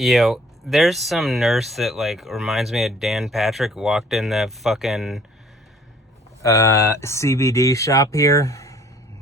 Yo, there's some nurse that like reminds me of Dan Patrick. Walked in the fucking CBD shop here.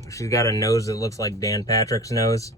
She's got a nose that looks like Dan Patrick's nose.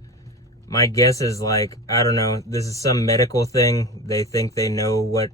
My guess is like, I don't know, this is some medical thing. They think they know what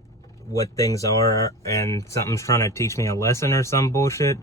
things are, and something's trying to teach me a lesson or some bullshit.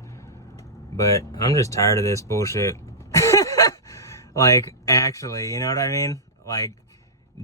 But I'm just tired of this bullshit. Like, actually, you know what I mean? Like,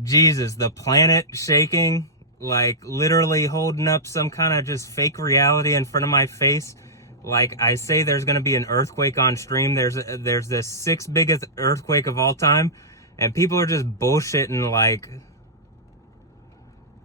Jesus, the planet shaking, like literally holding up some kind of just fake reality in front of my face. Like, I say there's going to be an earthquake on stream. There's the sixth biggest earthquake of all time, and people are just bullshitting. Like,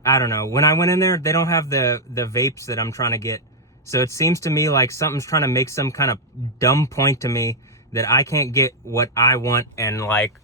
I don't know. When I went in there, they don't have the vapes that I'm trying to get. So it seems to me like something's trying to make some kind of dumb point to me that I can't get what I want and like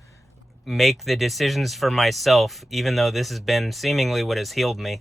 make the decisions for myself, even though this has been seemingly what has healed me.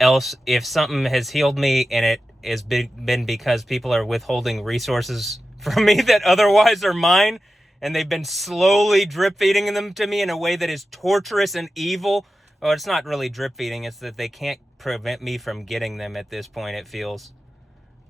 Else, if something has healed me and it has been because people are withholding resources from me that otherwise are mine, and they've been slowly drip feeding them to me in a way that is torturous and evil. Oh, it's not really drip feeding, it's that they can't prevent me from getting them at this point, it feels.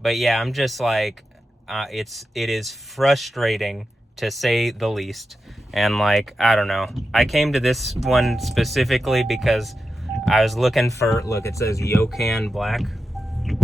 But yeah, I'm just like, it is frustrating to say the least. And like, I don't know. I came to this one specifically because I was looking for, look, it says Yokan Black.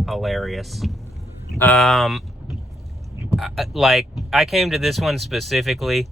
Hilarious. I came to this one specifically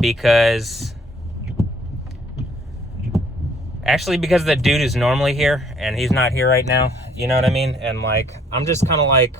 because the dude is normally here and he's not here right now. You know what I mean? And like, I'm just kind of like,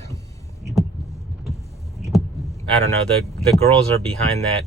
I don't know, the girls are behind that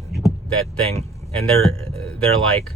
thing, and they're like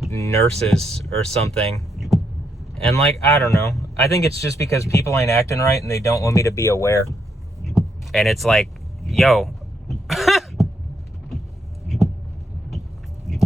nurses or something. And like, I don't know. I think it's just because people ain't acting right and they don't want me to be aware. And it's like, yo,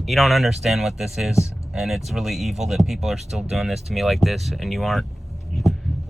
you don't understand what this is, and it's really evil that people are still doing this to me like this, and you aren't.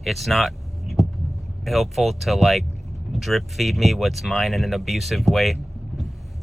It's not helpful to like drip feed me what's mine in an abusive way,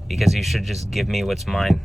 because you should just give me what's mine.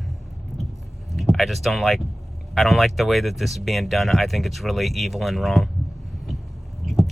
I don't like the way that this is being done. I think it's really evil and wrong.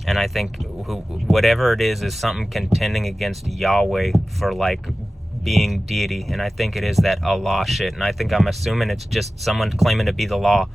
And I think whatever it is something contending against Yahweh for like being deity. And I think it is that Allah shit. And I'm assuming it's just someone claiming to be the law.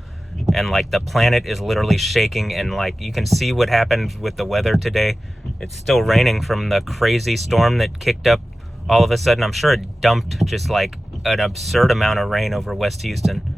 And like the planet is literally shaking, and like you can see what happened with the weather today. It's still raining from the crazy storm that kicked up all of a sudden. I'm sure it dumped just like an absurd amount of rain over West Houston.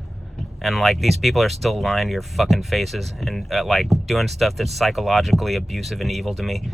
And like, these people are still lying to your fucking faces and like doing stuff that's psychologically abusive and evil to me.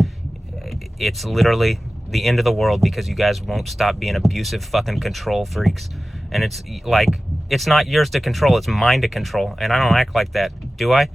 It's literally the end of the world because you guys won't stop being abusive fucking control freaks. And it's like, it's not yours to control, it's mine to control. And I don't act like that, do I?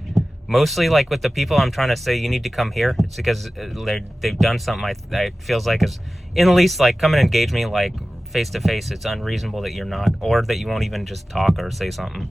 Mostly like with the people I'm trying to say you need to come here, it's because they've done something it feels like is, in the least, like, come and engage me like face to face. It's unreasonable that you're not, or that you won't even just talk or say something.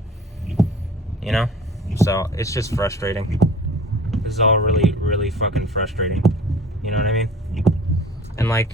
You know? So it's just frustrating. This is all really, really fucking frustrating. You know what I mean? And like,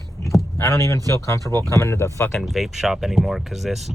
I don't even feel comfortable coming to the fucking vape shop anymore because this.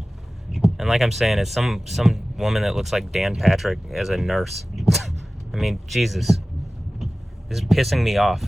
And like I'm saying, it's some woman that looks like Dan Patrick as a nurse. I mean, Jesus. This is pissing me off.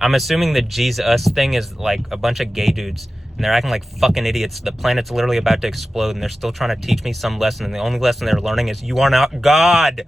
I'm assuming the Jesus thing is like a bunch of gay dudes, and they're acting like fucking idiots. The planet's literally about to explode, and they're still trying to teach me some lesson, and the only lesson they're learning is you are not God.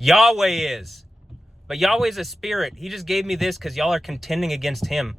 Yahweh is. But Yahweh's a spirit. He just gave me this because y'all are contending against him.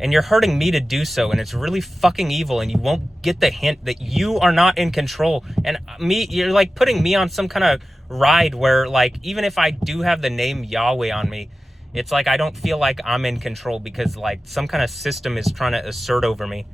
And you're hurting me to do so, and it's really fucking evil, and you won't get the hint that you are not in control. And you're like putting me on some kind of ride where, like, even if I do have the name Yahweh on me, it's like I don't feel like I'm in control because like some kind of system is trying to assert over me.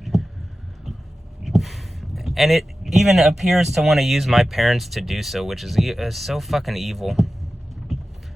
And it even appears to want to use my parents to do so, which is so fucking evil.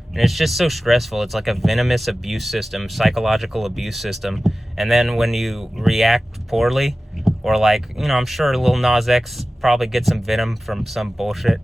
And it's just so stressful. It's like a venomous abuse system, psychological abuse system. And then when you react poorly, or like, you know, I'm sure Lil Nas X probably gets some venom from some bullshit.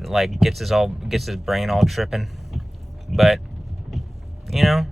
Like gets his brain all tripping. But, you know,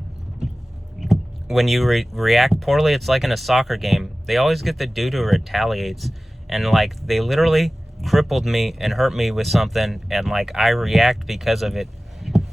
when you react poorly, it's like in a soccer game. They always get the dude who retaliates. And like, they literally crippled me and hurt me with something, and like I react because of it,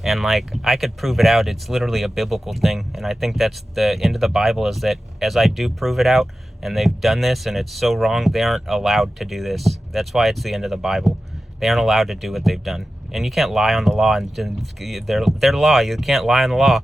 and like I could prove it out. It's literally a biblical thing, and I think that's the end of the Bible, is that as I do prove it out and they've done this and it's so wrong, they aren't allowed to do this. That's why it's the end of the Bible. They aren't allowed to do what they've done, and you can't lie on the law, and they're law. You can't lie on the law,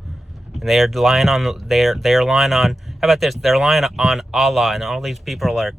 and they're lying on how about this, they're lying on Allah, and all these people are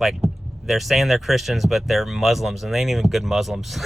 like they're saying they're Christians, but they're Muslims, and they ain't even good Muslims.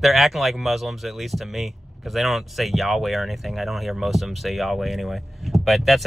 They're acting like Muslims, at least to me, because they don't say Yahweh or anything. I don't hear most of them say Yahweh anyway, but that's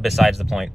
besides the point.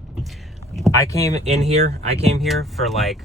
I came here for like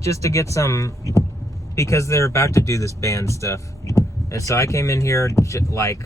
just to get some, because they're about to do this ban stuff, and so I came in here like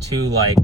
to like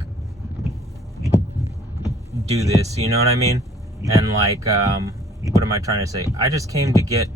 do this, you know what I mean? And like what am I trying to say? I just came to get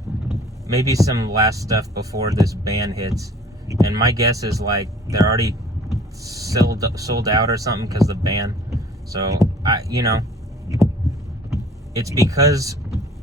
maybe some last stuff before this ban hits, and my guess is like they're already sold out or something because the ban. So it's because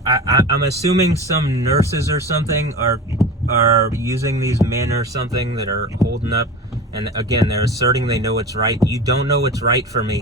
I'm assuming some nurses or something are using these men or something that are holding up, and again they're asserting they know what's right. You don't know what's right for me.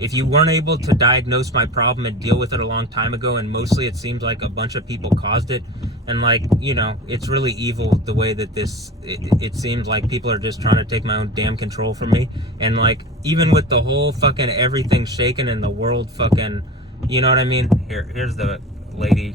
If you weren't able to diagnose my problem and deal with it a long time ago, and mostly it seems like a bunch of people caused it, and like, it's really evil the way that it seems like people are just trying to take my own damn control from me. And like, even with the whole fucking everything shaking in the world fucking, you know what I mean? Here's the lady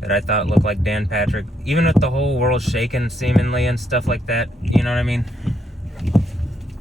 that I thought looked like Dan Patrick. Even with the whole world shaking seemingly and stuff like that, you know what I mean?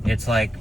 It's like,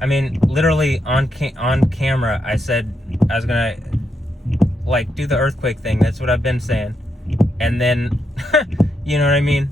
I mean, literally on camera, I said I was gonna like do the earthquake thing. That's what I've been saying. And then, you know what I mean?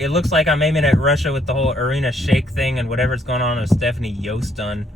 It looks like I'm aiming at Russia with the whole arena shake thing and whatever's going on with Stephanie Yostin,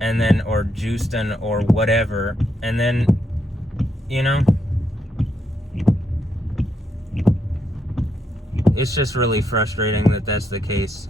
and then, or Justin or whatever. And then, it's just really frustrating that that's the case.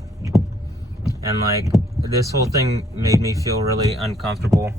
And like, this whole thing made me feel really uncomfortable.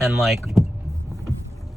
And like,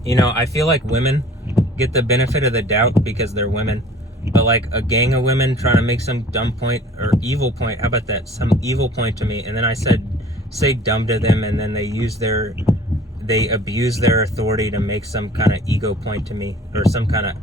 I feel like women get the benefit of the doubt because they're women. But like a gang of women trying to make some dumb point or evil point, how about that? Some evil point to me, and then I say dumb to them, and then they abuse their authority to make some kind of ego point to me, or some kind of,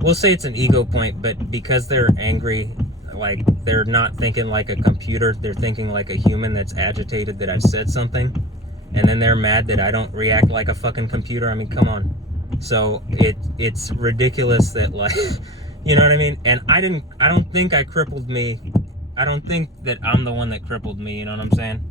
we'll say it's an ego point, but because they're angry, like they're not thinking like a computer, they're thinking like a human that's agitated that I've said something, and then they're mad that I don't react like a fucking computer. I mean, come on. So it's ridiculous that, like, you know what I mean? And I don't think I crippled me. I don't think that I'm the one that crippled me, you know what I'm saying?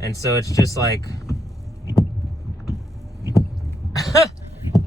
And so it's just like,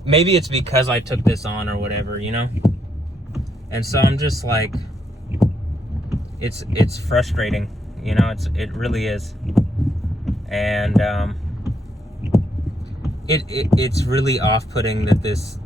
maybe it's because I took this on or whatever, And so I'm just like, it's frustrating, it really is. And it's really off-putting that this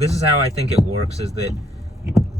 is how I think it works, is that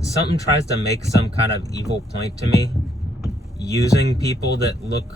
something tries to make some kind of evil point to me using people that look,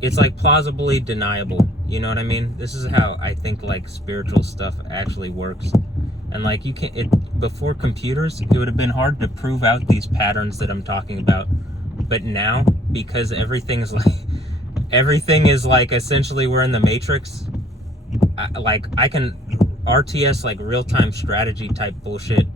it's like plausibly deniable, you know what I mean? This is how I think like spiritual stuff actually works. And like, before computers, it would have been hard to prove out these patterns that I'm talking about. But now, because everything is like essentially we're in the Matrix, I can RTS like real-time strategy type bullshit,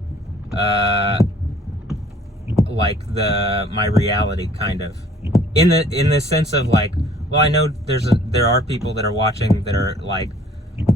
like my reality, kind of, in the sense of like, well, I know there are people that are watching that are like,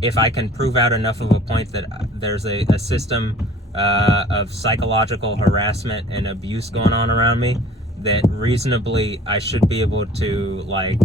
if I can prove out enough of a point that there's a system of psychological harassment and abuse going on around me, that reasonably I should be able to like,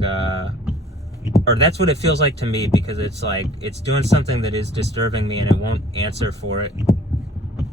or that's what it feels like to me, because it's like, it's doing something that is disturbing me and it won't answer for it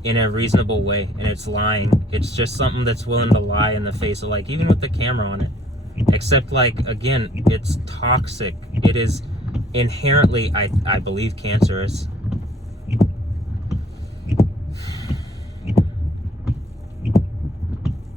in a reasonable way, and it's lying. It's just something that's willing to lie in the face of, like, even with the camera on it, Except, like, again, it's toxic. It is inherently, I believe, cancerous.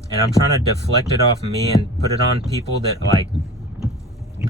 And I'm trying to deflect it off me and put it on people that, like,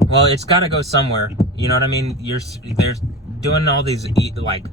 well, it's got to go somewhere. You know what I mean? They're doing all these, like,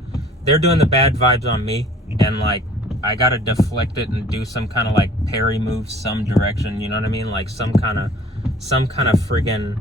they're doing the bad vibes on me, and, like, I got to deflect it and do some kind of, like, parry move some direction. You know what I mean? Like, some kind of friggin',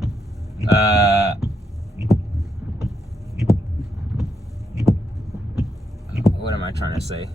what am I trying to say?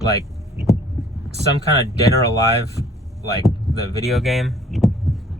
Like, some kind of Dead or Alive, like the video game.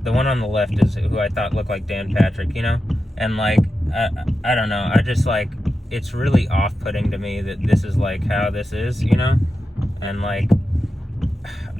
The one on the left is who I thought looked like Dan Patrick, you know? And, like, I don't know. I just, like, it's really off-putting to me that this is, like, how this is, you know? And, like,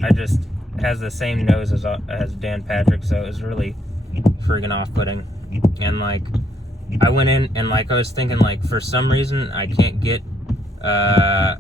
I just has the same nose as Dan Patrick, so it was really friggin' off-putting. And, like, I went in and, like, I was thinking, like, for some reason I can't get the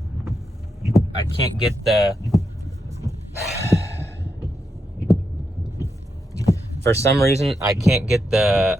for some reason I can't get the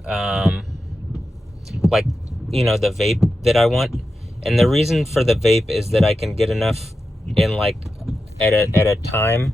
like, you know, the vape that I want. And the reason for the vape is that I can get enough in, like, at a time,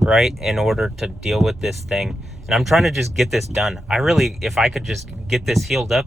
right, in order to deal with this thing. And I'm trying to just get this done. I really, if I could just get this healed up,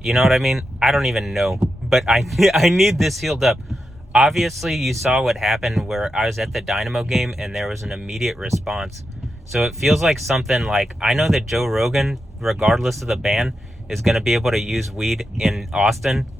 you know what I mean? I don't even know, but I need this healed up. Obviously, you saw what happened where I was at the Dynamo game and there was an immediate response. So it feels like something, like, I know that Joe Rogan, regardless of the ban, is going to be able to use weed in Austin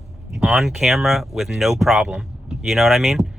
on camera with no problem. You know what I mean?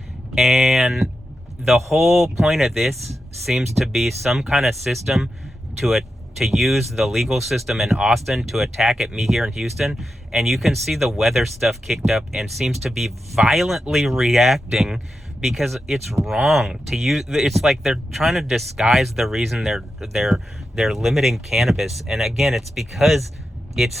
And the whole point of this seems to be some kind of system to use the legal system in Austin to attack at me here in Houston. And you can see the weather stuff kicked up and seems to be violently reacting because it's wrong to use. It's like they're trying to disguise the reason they're limiting cannabis. And again, it's because it's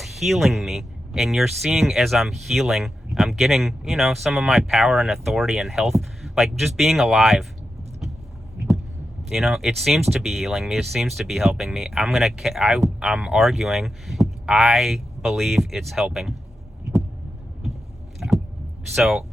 healing me. And you're seeing as I'm healing, I'm getting, you know, some of my power and authority and health, like just being alive. You know, it seems to be healing me. It seems to be helping me. I'm arguing. I believe it's helping. So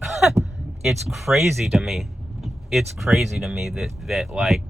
it's crazy to me. It's crazy to me that like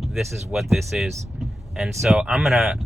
this is what this is. And so I'm gonna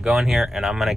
go in here and I'm gonna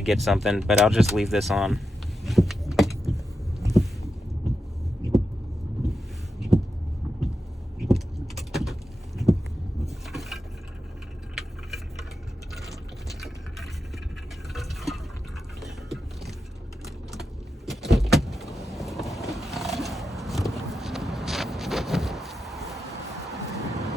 get something, but I'll just leave this on.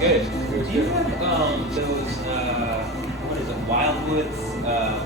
Good. Do you have those what is it, Wildwoods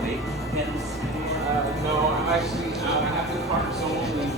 vape pens anymore? No, actually, I have the cards only.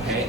Okay.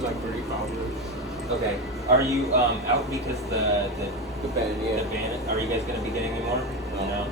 Like 35. Okay. Are you out because the ban? Yeah. The ban? Are you guys gonna be getting any more? No.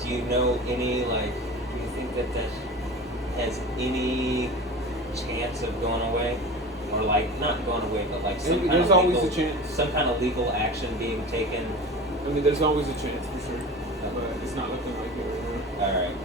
Do you know any, like? Do you think that has any chance of going away, or like not going away, but like There's always a chance. Some kind of legal action being taken? I mean, there's always a chance for sure, but it's not looking like it right now. All right.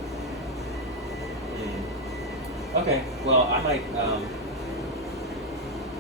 Okay. Well, I might.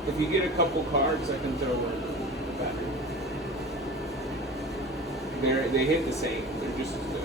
If you get a couple cards, I can throw in the battery. They hit the same. They're just as good.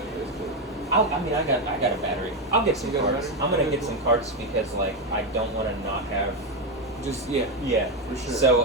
I got a battery. I'll get some cards. I'm gonna get some cards because, like, I don't want to not have. Yeah, for sure. So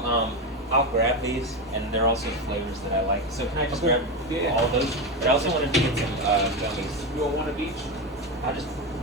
I'll grab these, and they're also flavors that I like. So can I just grab all those? But I also wanted to get some gummies. You want one of each?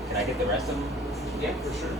Can I get the rest of them? Yeah, for sure.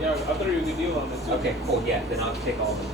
Yeah, I'll throw you a good deal on this too. Okay, cool. Yeah, then I'll take all of them.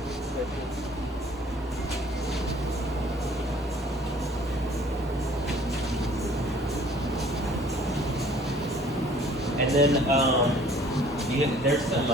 And then there's some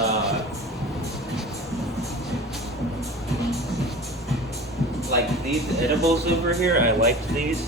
like these edibles over here. I liked these.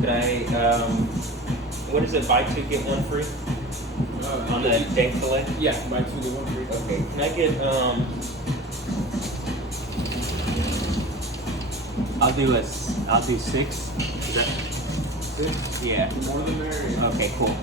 Could I what is it? Buy two get one free on the dank fillet? Yeah, buy two get one free. Okay. Can I get I'll do 6. Is that 6? yeah. More than merrier. Okay, cool.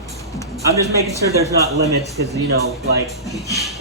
I'm just making sure there's not limits because, you know, like,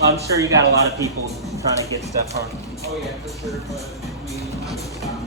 I'm sure you got a lot of people trying to get stuff from. Oh yeah, for sure. But I mean, you don't have to stop.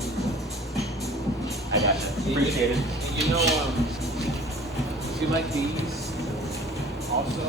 I got you. Appreciate it. And you know, if you like these, also,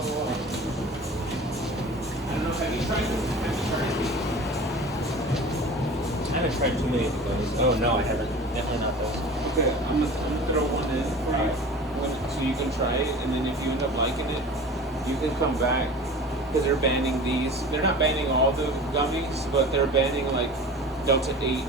I don't know. Have you tried these? I haven't tried too many of those. Oh no, I haven't. Definitely not those. Okay, I'm gonna throw one in for you, so you can try it, and then if you end up liking it, you can come back, because they're banning these. They're not banning all the gummies, but they're banning like Delta 8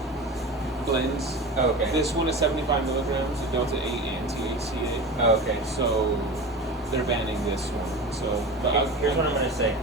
blends. Oh, okay. This one is 75 milligrams of Delta 8 and THCA. Oh, okay. So they're banning this one. So, but Here's what I'm gonna say.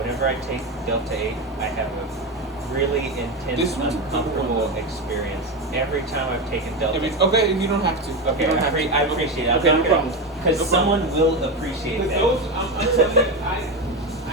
Whenever I take Delta 8, I have a really intense, This one's a good uncomfortable one. experience every time I've taken Delta. okay, you don't have to. Okay, You don't have I appreciate it. Okay, no problem. Because No someone will appreciate But that. those, I'm telling you, I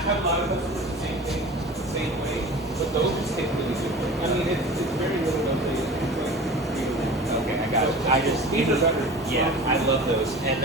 have a lot of customers the same thing, the same way. But those just hit really good. I mean, it's very little Delta 8. Okay, I got it. I just These are better. Yeah, I love those. And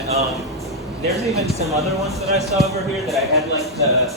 there's even some other ones that I saw over here that I had like the.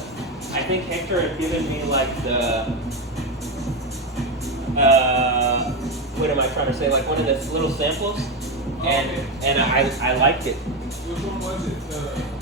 I think Hector had given me like the. What am I trying to say? Like one of the little samples, and I liked it. Which one was it?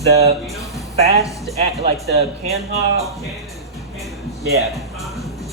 The fast like the Canha. Oh, Canon. Yeah,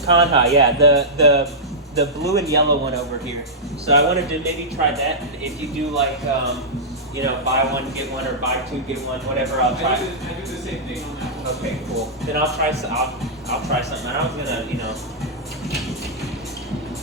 Canha. Yeah, the blue and yellow one over here. So I wanted to maybe try that. If you do like you know, buy one get one or buy two get one, whatever. I'll try. I do the same thing on that one. Okay, cool. Then I'll try. I'll try something. I was gonna, you know.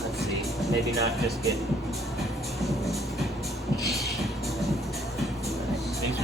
Let's see. Maybe not just get.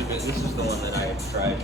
This is the one that I had tried,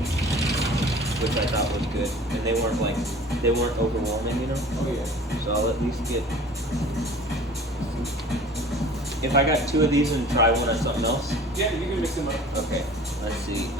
which I thought was good, and they weren't overwhelming, you know. Oh yeah. So I'll at least get. If I got 2 of these and try one on something else. Yeah, you can mix them up. Okay. Let's see.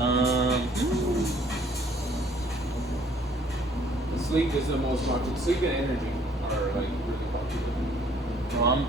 Sleep is the most popular. Sleep and energy are like really popular. Well,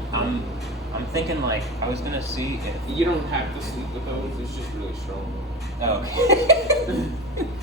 I'm thinking like I was gonna see if. You don't have to sleep with those. It's just really strong. Okay.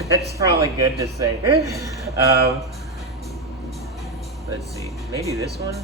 That's probably good to say. Let's see. Maybe this one,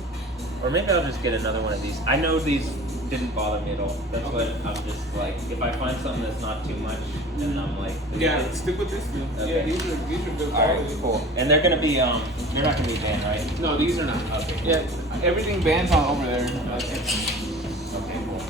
or maybe I'll just get another one of these. I know these didn't bother me at all. That's what I'm just like. If I find something that's not too much, then I'm like. Yeah, stick with this one. Okay. Yeah, these are good All right, quality. cool. And they're gonna be they're not gonna be banned, right? No, these are not. Okay. Yeah, everything bans on over there. Okay, cool.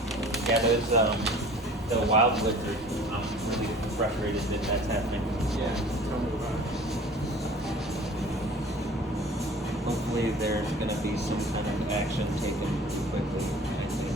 Yeah, those the wild liquor. I'm really frustrated that that's happening. Yeah, tell me about it. Hopefully, there's gonna be some kind of action taken quickly. I think.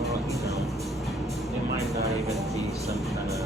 Well, you know, it might not even be some kind of.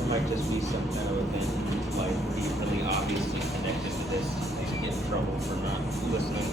It might just be some kind of event, like be really obviously connected to this and get in trouble for not listening.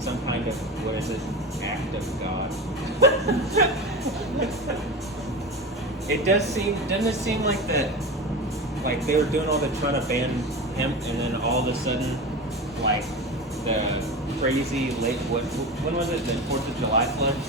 Some kind of, what is it, act of God. Doesn't it seem like that, like they were doing all the trying to ban hemp and then all of a sudden, like the crazy late, when was it, the 4th of July floods,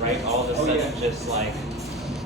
right? All of a sudden just like,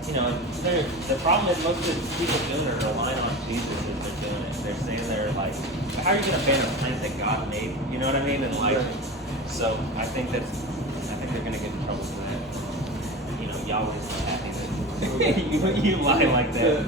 you know, the problem is most of the people doing it are relying on Jesus as they're doing it. They're saying they're like, how are you going to ban a plant that God made? You know what I mean? And like, so I think they're going to get in trouble for that. You know, Yahweh's not happy that you lie like that.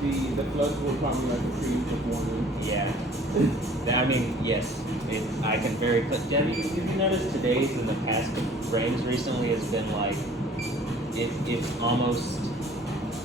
The floods were probably like a preemptive warning. Yeah. I mean, yes. I can very clear. Have you noticed today's and the past rains recently has been like, it's almost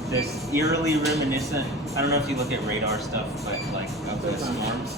this eerily reminiscent. I don't know if you look at radar stuff, but like of the storms.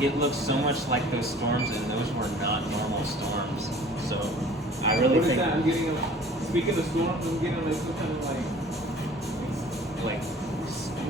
it looks so much like those storms, and those were not normal storms. So I really What is think that? I'm getting speaking of storms, I'm getting like some kind of like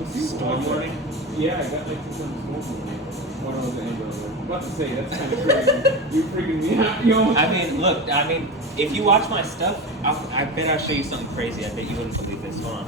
storm warning. Yeah, I got like some kind of storm warning. What was the end of it? I'm about to say that's kind of crazy. You're freaking me out, yo. I mean, look. I mean, if you watch my stuff, I bet I'll show you something crazy. I bet you wouldn't believe this. Hold on.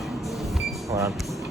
Hold on.